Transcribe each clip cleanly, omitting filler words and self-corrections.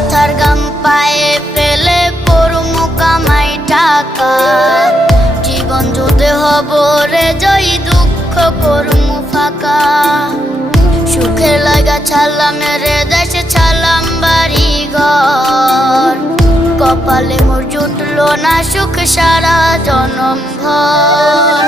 মাথার গাম পায়ে ফেলে পড়মু কামাই টাকা, জীবন যুদ্ধে হব রে জয়ী, দুঃখ করমু ফাঁকা। সুখের লাগা ছাড়লাম রে দেশে, ছাড়লাম বাড়ি ঘর, কপালে মোর জুটলো না সুখ সারা জনম ভর।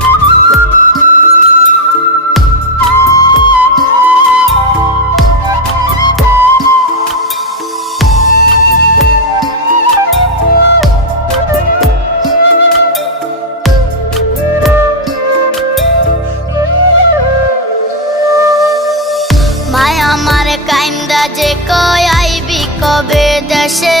আমারে কাইন্দা যে কয় আইবি কবে দেশে,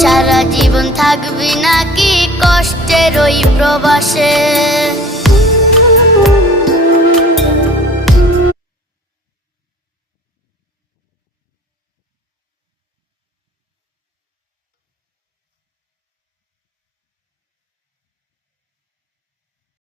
সারা জীবন থাকবি নাকি কষ্টের ওই প্রবাসে।